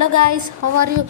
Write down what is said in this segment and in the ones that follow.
Hello guys, how are you?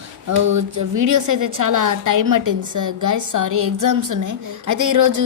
Videos అయితే చాలా time పట్టింది సార్ గాయస్, సారీ, ఎగ్జామ్స్ ఉన్నాయి. అయితే ఈరోజు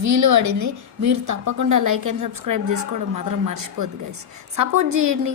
వీలు పడింది. మీరు తప్పకుండా లైక్ అండ్ సబ్స్క్రైబ్ చేసుకోవడం మాత్రం మర్చిపోద్దు గాయస్. సపోర్ట్ చేయండి.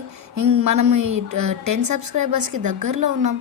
మనం ఈ 10 సబ్స్క్రైబర్స్కి దగ్గరలో ఉన్నాం.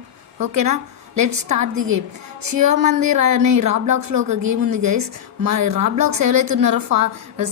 ఓకేనా? Let start the game. Shiva Mandir అనే రాబ్లాక్స్లో ఒక గేమ్ ఉంది గైస్. మా రాబ్లాక్స్ ఎవరైతే ఉన్నారో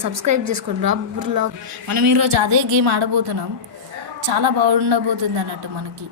సబ్స్క్రైబ్ చేసుకోండి. రాబ్లాక్ మనం ఈరోజు అదే గేమ్ ఆడబోతున్నాం. చాలా బాగుండబోతుంది అన్నట్టు మనకి.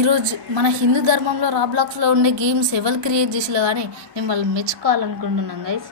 ఈరోజు మన హిందూ ధర్మంలో రాబ్లాక్స్లో ఉండే గేమ్స్ ఎవరు క్రియేట్ చేసిలో కానీ నేను వాళ్ళు మెచ్చుకోవాలనుకుంటున్నాను గైస్.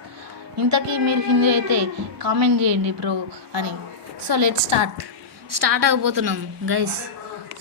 ఇంతకీ మీరు హిందూ అయితే కామెంట్ చేయండి బ్రో అని. సో లెట్ స్టార్ట్ అయిపోతున్నాం గైస్.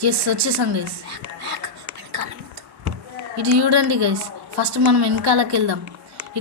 ఎస్, వచ్చేసాం గైస్. ఇది చూడండి గైస్, ఫస్ట్ మనం వెనకాలకి వెళ్దాం.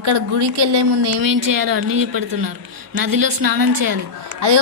ఇక్కడ గుడికి వెళ్ళే ముందు ఏమేం చేయాలో అన్నీ చూపెడుతున్నారు. నదిలో స్నానం చేయాలి. అదే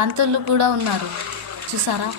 పంతులు కూడా ఉన్నారు, చూసారా?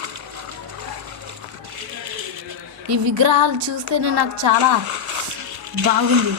ఈ విగ్రహాలు చూస్తేనే నాకు చాలా బాగుంది.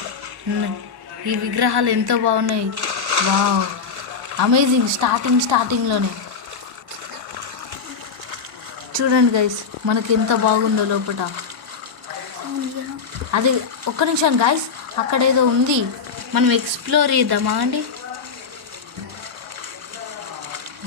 ఈ విగ్రహాలు ఎంతో బాగున్నాయి. Wow, amazing. స్టార్టింగ్లోనే చూడండి గైస్, మనకి ఎంత బాగుందో లోపల. అది ఒక్క నిమిషం గైస్, అక్కడ ఏదో ఉంది, మనం ఎక్స్ప్లోర్ చేద్దామా అండి?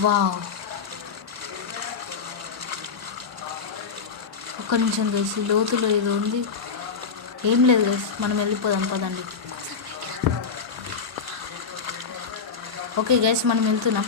వావ్, ఒక్క నిమిషం గైస్, లోతులో ఏదో ఉంది. ఏం లేదు గైస్, మనం వెళ్ళిపోదాం పదండి. ఓకే గైస్, మనం వెళ్తున్నాం.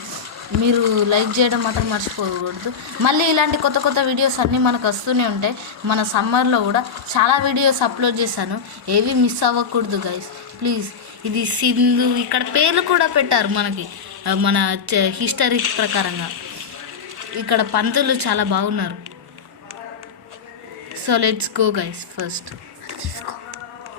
మీరు లైక్ చేయడం మాత్రం మర్చిపోకూడదు. మళ్ళీ ఇలాంటి కొత్త వీడియోస్ అన్నీ మనకు వస్తూనే ఉంటాయి. మన సమ్మర్లో కూడా చాలా వీడియోస్ అప్లోడ్ చేశాను, ఏవి మిస్ అవ్వకూడదు గైస్ ప్లీజ్. ఇది సింధు, ఇక్కడ పేర్లు కూడా పెట్టారు మనకి, మన హిస్టరీ ప్రకారంగా. ఇక్కడ పంతులు చాలా బాగున్నారు. So let's go guys. First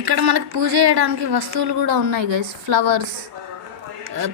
ఇక్కడ మనకు పూజ చేయడానికి వస్తువులు కూడా ఉన్నాయి గైస్. ఫ్లవర్స్.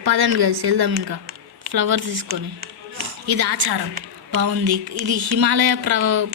పదండి గైస్ వెళ్దాం. ఇంకా ఫ్లవర్స్ తీసుకొని. ఇది ఆచారం బాగుంది. ఇది హిమాలయ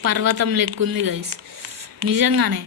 పర్వతం లెక్కుంది గైస్, నిజంగానే.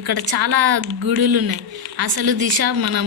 ఇక్కడ చాలా గుడులు ఉన్నాయి. అసలు దిశ మనం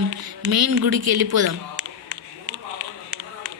మెయిన్ గుడికి వెళ్ళిపోదాం.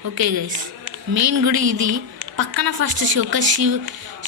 ఓకే గైస్, మెయిన్ గుడి ఇది. పక్కన ఫస్ట్ ఒక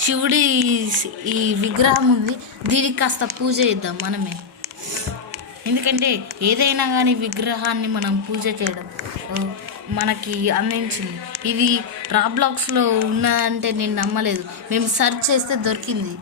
శివుడి ఈ విగ్రహం ఉంది. దీనికి కాస్త పూజ చేద్దాం మనమే. ఎందుకంటే ఏదైనా కానీ విగ్రహాన్ని మనం పూజ చేయడం మనకి అందించింది. ఇది రాబ్లాక్స్లో ఉన్నదంటే నేను నమ్మలేదు. మేము సెర్చ్ చేస్తే దొరికింది.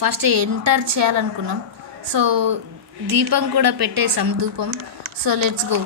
First enter చేయాలనుకున్నాం. సో దీపం కూడా పెట్టేసాం, ధూపం. So let's go.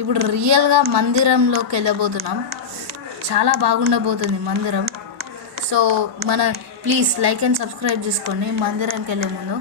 ఇప్పుడు రియల్గా మందిరంలోకి వెళ్ళబోతున్నాం. చాలా బాగుండబోతుంది మందిరం. So please like and subscribe చేసుకోండి. మందిరంకి వెళ్ళే ముందు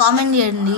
కామెంట్ చేయండి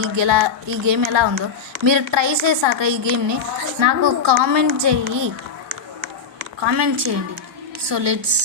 ఈ గేమ్ ఎలా ఉందో. మీరు ట్రై చేశాక ఈ గేమ్ని నాకు కామెంట్ చేయండి. సో లెట్స్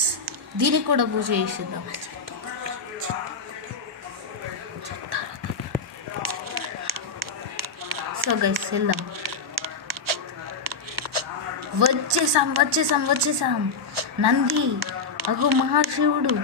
దీనికి కూడా పూజ చేసేద్దాం. సో గైస్ వెళ్దాం. వచ్చేసాం. నంది, అగో మహాశివుడు.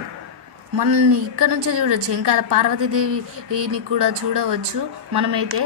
మనల్ని ఇక్కడ నుంచే చూడవచ్చు. ఇంకా పార్వతీదేవిని కూడా చూడవచ్చు మనమైతే.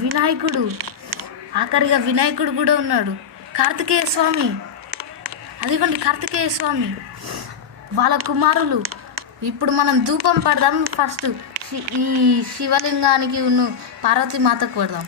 వినాయకుడు, ఆఖరిగా వినాయకుడు కూడా ఉన్నాడు. కార్తికేయ స్వామి, అదిగోండి కార్తికేయ స్వామి, వాళ్ళ కుమారులు. ఇప్పుడు మనం ధూపం పడదాం. ఫస్ట్ ఈ శివలింగానికి పార్వతీ మాతకు పడదాం.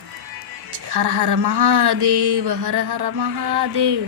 హర హర మహాదేవ్, హర హర మహాదేవ్.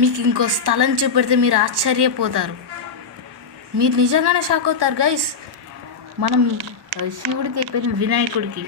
మీకు ఇంకో స్థలం చూపెడితే మీరు ఆశ్చర్యపోతారు. మీరు నిజంగానే షాక్ అవుతారు గైస్. మనం శివుడికి అయిపోయిన వినాయకుడికి.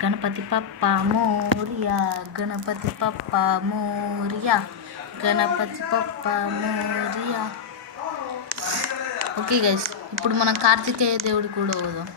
గణపతి పప్ప మోరియా, గణపతి పప్ప మోరియా, గణపతి పప్ప మోరియా. ఓకే గైస్, ఇప్పుడు మనం కార్తికేయ దేవుడు కూడా పోదాం.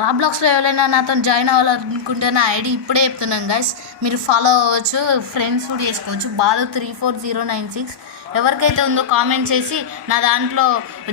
రాబ్లాక్స్లో ఎవరైనా నాతో జాయిన్ అవ్వాలనుకుంటే నా ఐడి ఇప్పుడే చెప్తున్నాను గైస్. మీరు ఫాలో అవ్వచ్చు, ఫ్రెండ్స్ కూడా చేసుకోవచ్చు. బాలు 34096 ఎవరికైతే ఉందో కామెంట్ చేసి నా దాంట్లో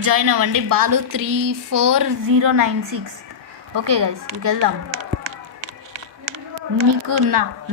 జాయిన్ అవ్వండి. బాలు 34096. ఓకే గైస్, ఇక వెళ్దాం. మీకు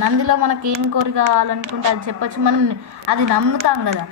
నందిలో మనకి ఏం కోరిక కావాలనుకుంటే అది చెప్పచ్చు. మనం అది నమ్ముతాం కదా,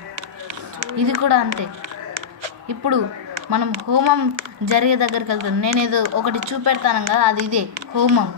ఇది కూడా అంతే. ఇప్పుడు మనం హోమం జరిగే దగ్గరికి వెళ్తాం. నేను ఏదో ఒకటి చూపెడతాను కదా, అది ఇదే హోమం.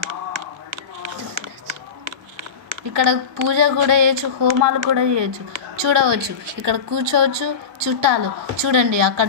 ఇక్కడ పూజ కూడా చేయొచ్చు, హోమాలు కూడా చేయొచ్చు. చూడవచ్చు, ఇక్కడ కూర్చోవచ్చు. చుట్టాలు చూడండి, అక్కడ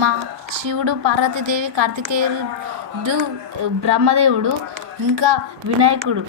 మా శివుడు, పార్వతీదేవి, కార్తికేయుడు, బ్రహ్మదేవుడు, ఇంకా వినాయకుడు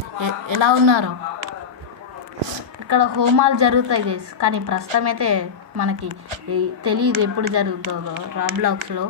ఎలా ఉన్నారో. ఇక్కడ హోమాలు జరుగుతాయి గైస్, కానీ ప్రస్తుతం అయితే మనకి తెలియదు ఎప్పుడు జరుగుతుందో రాబ్లాక్స్లో.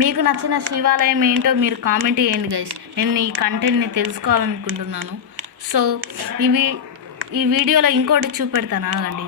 మీకు నచ్చిన శివాలయం ఏంటో మీరు కామెంట్ చేయండి గైస్. నేను ఈ కంటెంట్ని తెలుసుకోవాలనుకుంటున్నాను. సో ఈ వీడియోలో ఇంకోటి చూపెడతాను, ఆగండి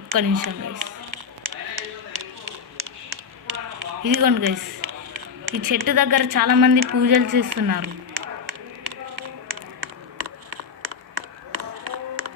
ఒక్క నిమిషం గైస్. ఇదిగోండి గైస్, ఈ చెట్టు దగ్గర చాలామంది పూజలు చేస్తున్నారు.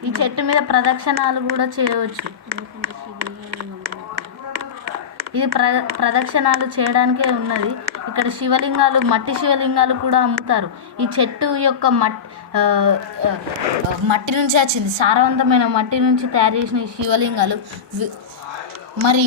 ఈ చెట్టు మీద ప్రదక్షిణాలు కూడా చేయవచ్చు. ఇది ప్రదక్షిణాలు చేయడానికే ఉన్నది. ఇక్కడ శివలింగాలు, మట్టి శివలింగాలు కూడా అమ్ముతారు. ఈ చెట్టు యొక్క మట్టి నుంచి వచ్చింది, సారవంతమైన మట్టి నుంచి తయారు చేసిన ఈ శివలింగాలు. మరి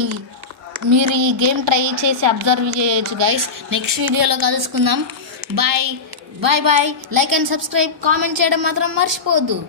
మీరు ఈ గేమ్ ట్రై చేసి అబ్జర్వ్ చేయొచ్చు గైస్. నెక్స్ట్ వీడియోలో కలుసుకుందాం. Bye bye bye. Like and subscribe, comment చేయడం మాత్రం మర్చిపోవద్దు.